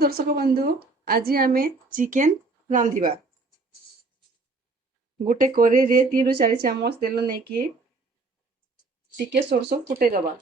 दर्शक बंधु आज आम चिकेन रांधिबा गोटे कड़े रे 3 ରୁ 4 चामच तेल नहीं टिके सोरस फुटे दबा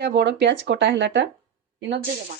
बड़ प्याज कटा है इन देदमा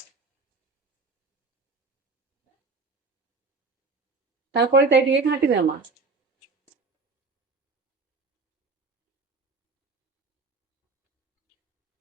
तारपरे ताई घाटी देमा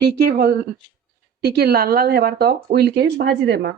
टिके टिके लाल लाल हेबार तो उइल के भाजी देमा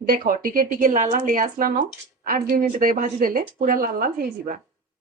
देख टिके टिके लाल लाल आसला न 8-2 मिनट भाजी देले पूरा लाल लाल हो जावा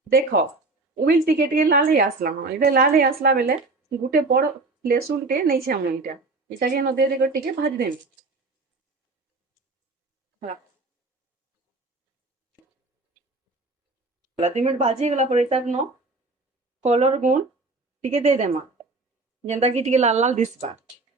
देख उइल टिके टिके लाल ही आसला न ये लाल ही आसला बेले गुटे बड़ लेसुन टे नहीं छे हम इटा इटा के न दे दे टिके भाजी देम 2 मिनट भाजी गला पर इता न कलर गुण टिके दे देमा जेंता कि टिके लाल लाल दिसबा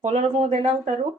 कलर गुण देला तारु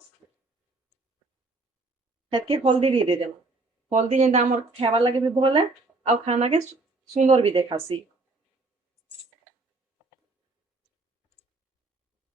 हेतके हल्दी भी दे देमा हल्दी जेंता हमर खावा लगे भी भल है आ खाना के सुंदर भी देखासी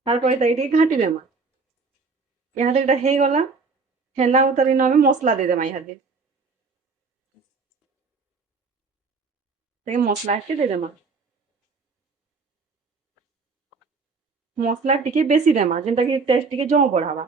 तारपरे ताई घाटी देमा यहाँ एटा हे गला हेला उतारी न हमें मसला दे देमा यहाँ मसला के दे देमा मसला टिके बेसी देमा जेंता कि टेस्ट टिके जम बढ़ावा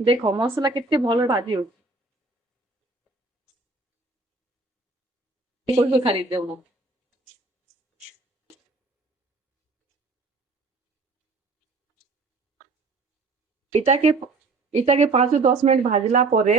देखो मसला केते भल भाजी हो खाली देउनो इटा के 5-10 मिनट भाजला परे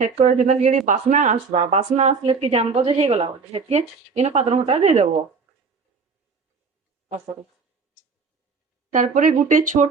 हेतकर जेना जेडी बासना आसबा बासना आसले कि जानबो जे हे गला हेतके इन पात्र होटा दे देबो असर तारपरे गुटे छोट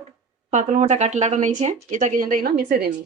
पात्र होटा काटलाटा नहीं छे एटा के जेंटा इनो मिसे देमी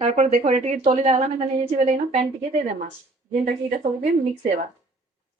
तारपर देखो एटी तोली लागला में जाने जेछि बेले इनो पैन टिके दे देमा जेंटा कि एटा सब के मिक्स हेबा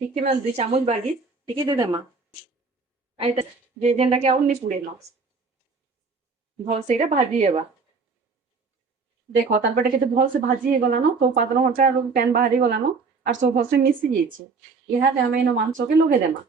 टिके में 2 चामच बागी टिके दे देमा आइता जे जेंटा कि आउ नि पुड़े न भल सेटा भाजी हेबा देखो तारपर केते भल से भाजी हे गला न तो पात्र होटा और पैन बाहरी गला न और सब भल से मिसी जेछि इहा दे हम इनो मांस के लगे देमा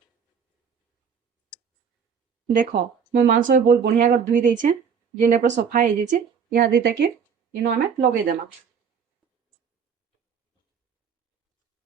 देखो मैं मांस बहुत बढ़िया कर धुई देछे जेने पर सफा हे जेछि इहा देता के इनो हमें लगे देमा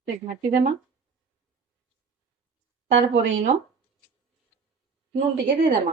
घाटी देमा तारपरे इनो नून टिके दे देमा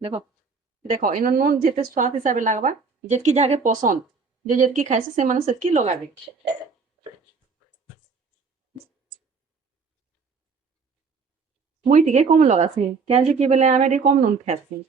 देखो देखो इन नून जेते स्वाद हिसाब लागबा जेतकी जागे पसंद जे जेतकी खाइसे से माने सेतकी लगाबे मुई टिके कम लगासी क्या जे कि बेले आमे टिके कम नून खासी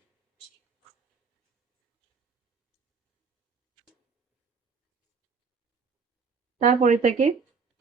तारपरे ताके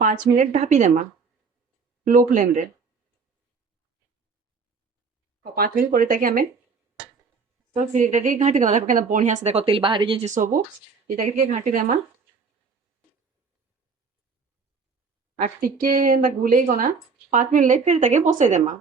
5 मिनट ढापी देमा लो फ्लेम रे 5 मिनट ପରେ ताके हमें तो फिर एटा टिके घाटी देमा देखो बढ़िया से देखो तेल बाहरी जेछि सबु एटा के घाटी देमा आ टिके एंदा गुले गना 5 मिनट ले फिर ताके बसे देमा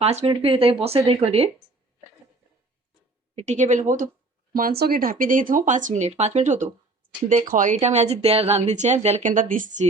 5 मिनट फिर ताके बसे दे करी टिके बेले बहुत मांस के ढापी दे थो 5 मिनट हो तो देखो एटा मैं आज तेल रांधी छे तेल केंदा दिसछि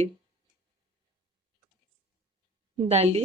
डाली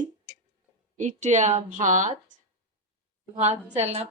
इटा भात भात चला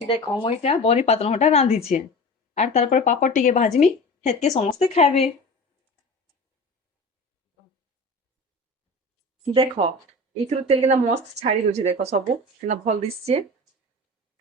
देखो मैं इटा बड़ी पात्र होटा रांधी छे और तारपर पापड़ टिके भाजमी हेतके समस्ते खाबे देखो इथुर तेल केना मस्त छाड़ी दोछि देखो सबु केना भल दिसछे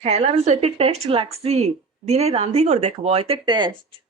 खाइला बेले तो एते टेस्ट लागसी दिने रांधी कर देखबो एते टेस्ट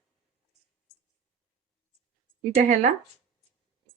इटा हैला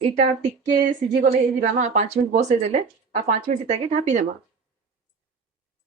इटा टिके सिझी गले हे जिबा न 5 मिनट बसे देले आ 5 मिनट ताके ढापी देमा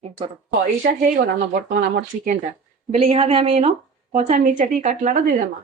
ऊपर हो इटा हे गला न बर्तमान हमर चिकन टा बेले यहाँ दे हमें इनो कच्चा मिर्चा टी काटलाटा दे देमा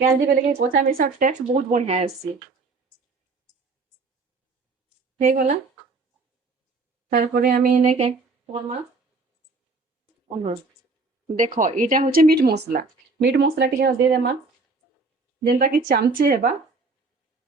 केन जे बेले के कच्चा मिर्चा टेस्ट बहुत बढ़िया आसी हे गला तारपरे हमें इने के कोरमा देखो इटा होचे मीट मसला टिके दे देमा जेंता कि चामचे हेबा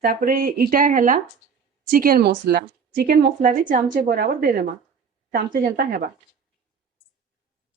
तापरे इटा हैला चिकेन मसला भी चामचे बराबर दे देमा चामचे जेंता हेबा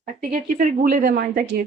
আর টিকে কি ফের গুলে দেমা এটাকে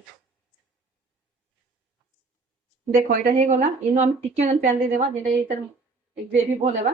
দেখো এটা হয়ে গলা ইনো আমি টিকে প্যান দিয়ে দেবা যেটা এটার গ্রেভি বলেবা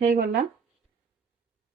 হয়ে গলা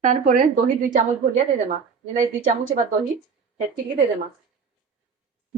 তারপরে দহি 2 চামচ ভরিয়া দিয়ে দেমা যেটা 2 চামচ এবার দহি সেটিকে দিয়ে দেমা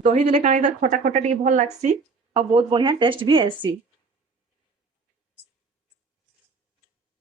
দহি দেলে কারণ এটা খটা খটা টিকে ভাল লাগছি আর বহুত বঢ়িয়া টেস্ট भी आसी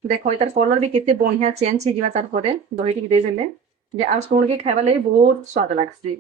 ଦେଖ ଏତାର କଲର ବି କେତେ ବଢିଆ ଚେଞ୍ଜ ହେଇଯିବା ତାର ପରେ ଦହି ଟିକେ ଦେଇଦେଲେ ଯେ ଆଉ ଶୁଣିକି ଖାଇବା ଲାଗି ବହୁତ ସ୍ୱାଦ ଲାଗସି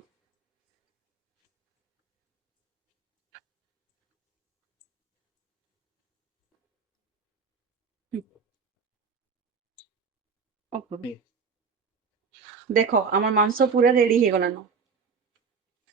ଦେଖ আমার মাংস পুরা রেডি হয়ে গলানো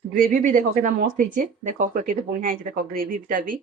গ্রেভি ବି ଦେଖ କେତେ ମସ୍ତ ହେଇଛି ଦେଖ କେତେ ବଢିଆ ହେଇଛି ଦେଖ ଗ୍ରେଭିଟା ବି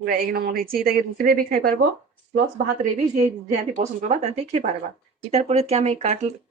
ପୁରା ଏକ ନମ୍ବର ହେଇଛି ଏଇଟାକେ ରୁଟିରେ ବି ଖାଇପାରିବ ପ୍ଲସ୍ ଭାତରେ ବି ଯିଏ ଯେମିତି ପସନ୍ଦ କରବା ସେମିତି ଖାଇ ପାରବା ଇତାର ପରେ କି ଆମେ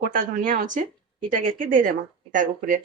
କଟା ଧନିଆ ଅଛେ ଏଇଟାକେ ଏତିକି ଦେଇଦେମା ଇତାର ଉପରେ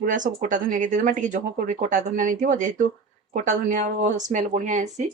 ପୁରା ସବୁ କଟା ଧନିଆ ଦେଇଦେମା ଟିକେ ଜହ କରି କଟା ଧନିଆ ନେଇଥିବ ଯେହେତୁ କଟା ଧନିଆ ସ୍ମେଲ ବଢିଆ ଆସି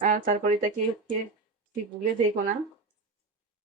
আর তারপরে এটাকে ঠিক গুলে দেখো না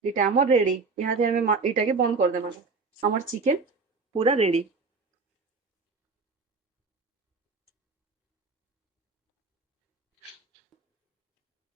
এটা আমার রেডি ইহাতে আমি এটাকে বন্ধ করে দেবো আমার চিকেন পুরা রেডি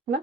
ହେଲା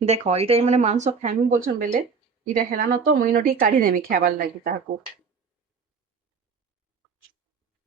ଦେଖ ଏଇଟା ମାନେ ମାଂସ ଖାଇମି ବୋଲଛନ୍ ବେଲେ ଏଇଟା ହେଲାନ ତ ମୁଇଁ ଟିକେ କାଢିଦେମି ଖାଇବାର ଲାଗି ତାହାକୁ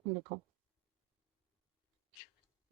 ଦେଖ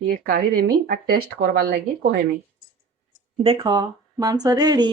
ଟିକେ କାଢିଦେମି আর টেস্ট করবার লাগি কহেমি ଦେଖ ମାଂସ ରେଡି